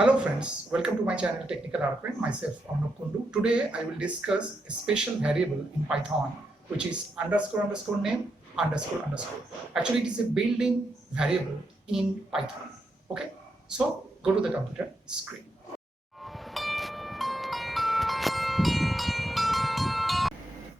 Hello friends, welcome to my channel Technical Arnab. Myself Arnab Kundu. Today I will discuss a special variable in Python which is underscore underscore name underscore underscore. Actually it is a built-in variable in Python. Okay, so go to the computer screen.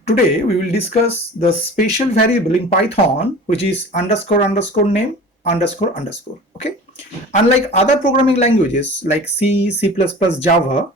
Today we will discuss the special variable in Python which is underscore underscore name underscore underscore. Okay, unlike other programming languages like C, C++, Java,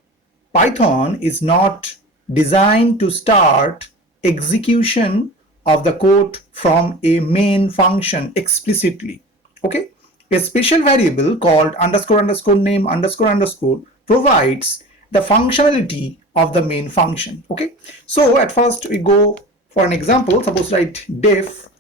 Python is not designed to start execution of the code from a main function explicitly. Okay, a special variable called underscore underscore name underscore underscore provides the functionality of the main function. Okay, so at first we go for an example. Suppose write def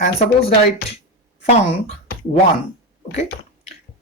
and suppose write func1. Okay,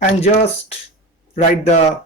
and just write the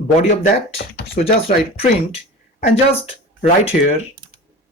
body of that. So just write print and just write here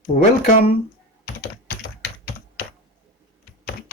welcome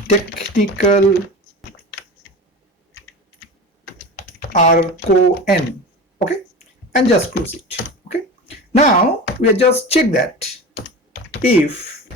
technical arcon. Okay, and just close it. Okay, now we are just check that if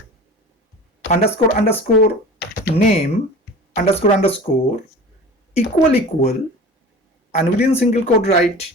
underscore underscore name underscore underscore equal and within single quote write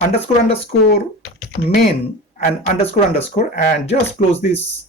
underscore underscore main and underscore underscore and just close this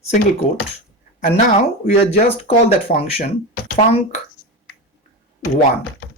single quote, and now we are just call that function func1.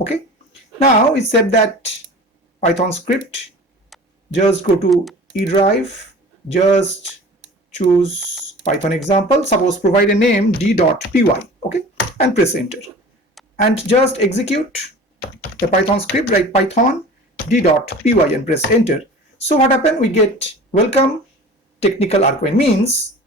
Okay, now we said that Python script, just go to E drive, just choose Python example, suppose provide a name d.py. Okay, and press enter and just execute the Python script, write python d.py and press enter. So what happened? We get welcome technical arcon, means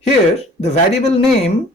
here the variable name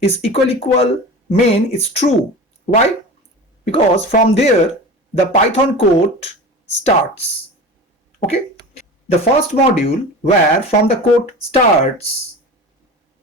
is equal main is true. Why? Because from there the Python code starts. Okay, the first module where from the code starts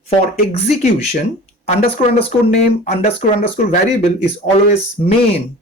for execution underscore underscore name underscore underscore variable is always main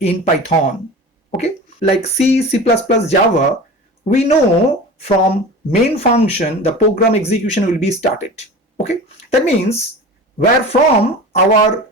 in Python. Okay, like C, C++, Java, we know from main function the program execution will be started. Okay, that means where from our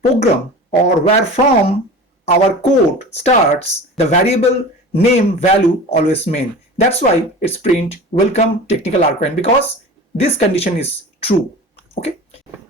program or where from our code starts, the variable name value always main. That's why it's print welcome technical arcon, because this condition is true. Okay,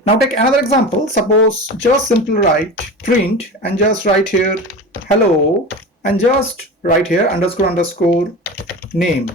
now take another example. Suppose just simply write print and just write here hello and just write here underscore underscore name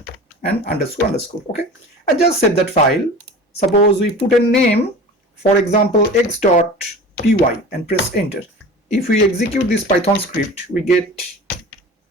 and underscore underscore. Okay, and just set that file. Suppose we put a name, for example x.py, and press enter. If we execute this Python script, we get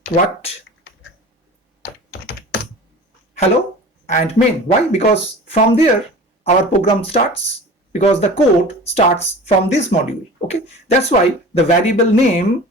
what? Hello and main. Why? Because from there our program starts, because the code starts from this module. Okay, that's why the variable name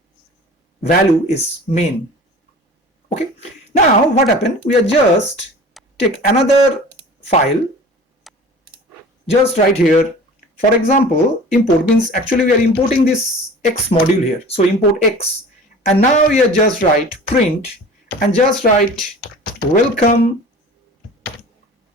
value is main. Okay, now what happened? We are just take another file, just right here, for example import, means actually we are importing this x module here, so import x, and now we are just write print and just write welcome,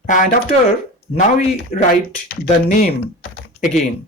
and after now we write the name again,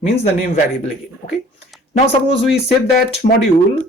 means the name variable again. Okay, now suppose we save that module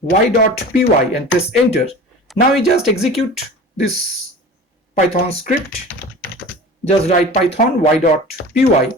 y.py and press enter. Now we just execute this Python script, just write python y.py.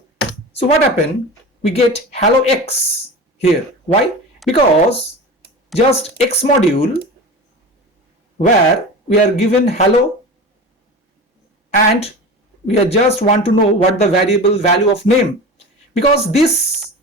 So what happened? We get hello x here. Why? Because just x module where we are given hello and we are just want to know what the variable value of name, because this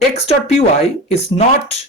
x.py is not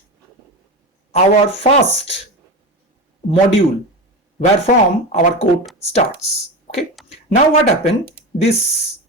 our first module where from our code starts. Okay, now what happened? This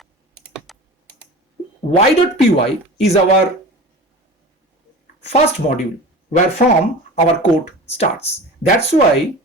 y.py is our first module where from our code starts. That's why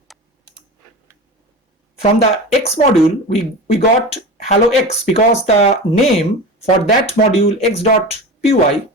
from the x module we got hello x, because the name for that module x.py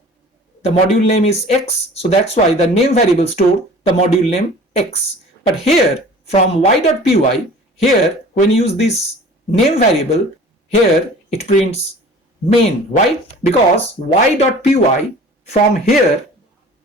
the module name is X, so that's why the name variable store the module name X. But here from y.py, here when you use this name variable, here it prints main. Why? Because y.py, from here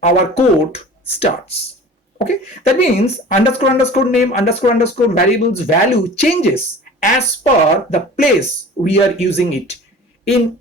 our code starts. Okay, that means underscore underscore name underscore underscore variables value changes as per the place we are using it. In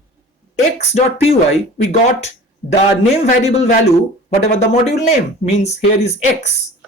x.py we got the name variable value, whatever the module name means, here is X,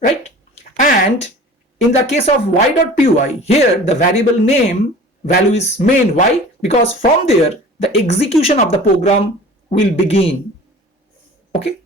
right? And in the case of y.py, here the variable name value is main. Why? Because from there the execution of the program will begin. Okay,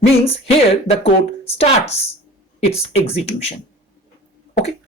means here the code starts its execution. Okay,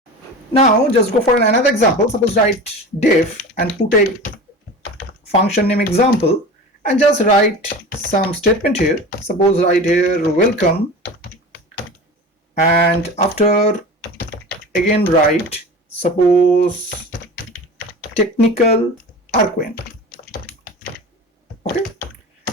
now just go for another example. Suppose write def and put a function name example and just write some statement here. Suppose write here welcome, and after again write suppose technical arquen. Okay,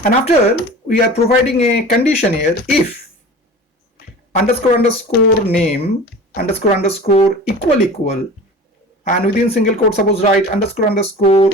and after we are providing a condition here, if underscore underscore name underscore underscore equal, and within single quote suppose write underscore underscore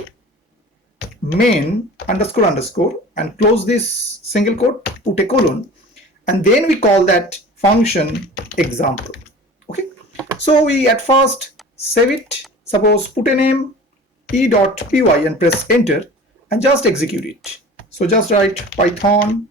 main underscore underscore and close this single quote, put a colon, and then we call that function example. Okay, so we at first save it. Suppose put a name e.py and press enter and just execute it. So just write python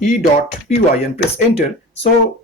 e.py and press enter. So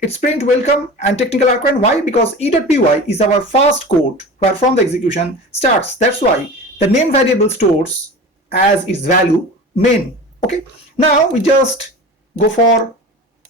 it's print welcome and technical arquen. Why? Because e.py is our first code where from the execution starts. That's why the name variable stores as its value main. Okay, now we just go for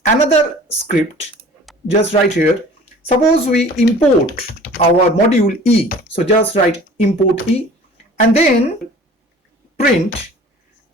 another script. Just write here, suppose we import our module E. So just write import E and then print,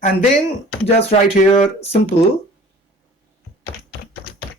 and then just write here simple,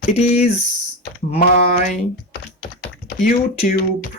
it is my YouTube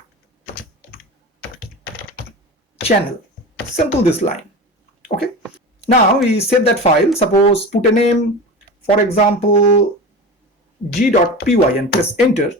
channel. Simple this line. Okay, now we save that file. Suppose put a name, for example g.py and press enter,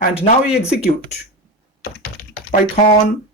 and now we execute python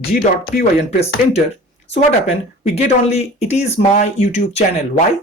g.py and press enter. So what happened? We get only it is my YouTube channel. Why?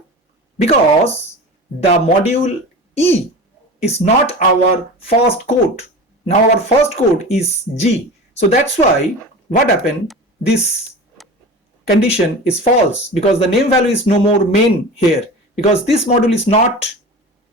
Because the module E is not our first code. Now our first code is G. So that's why what happened? This condition is false because the name value is no more main here, because this module is not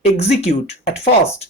execute at first,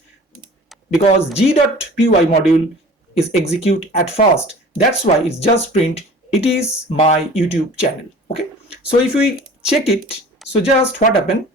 because g.py module is execute at first. That's why it's just print it is my YouTube channel. Okay, so if we check it, so just what happened,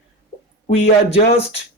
we are just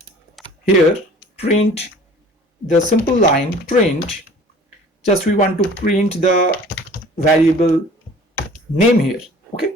here print the simple line print, just we want to print the variable name here. Okay,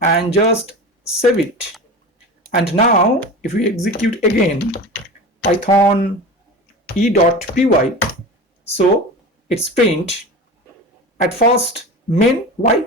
and just save it, and now if we execute again python e.py, so it's print at first main. Why?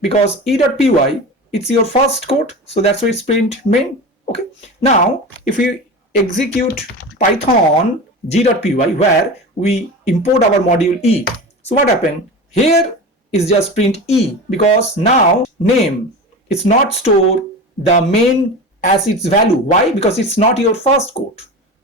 Because e.py it's your first code, so that's why it's print main. Okay, now if we execute python g.py where we import our module E, so what happened here is just print E, because now name it's not store the main as its value. Why? Because it's not your first code,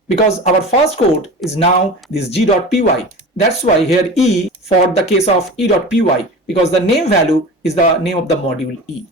because our first code is now this g.py. That's why here E for the case of e.py, because the name value is the name of the module E.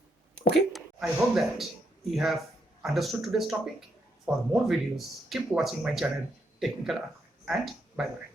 Okay, I hope that you have understood today's topic. For more videos, keep watching my channel Technical Arc, and bye bye.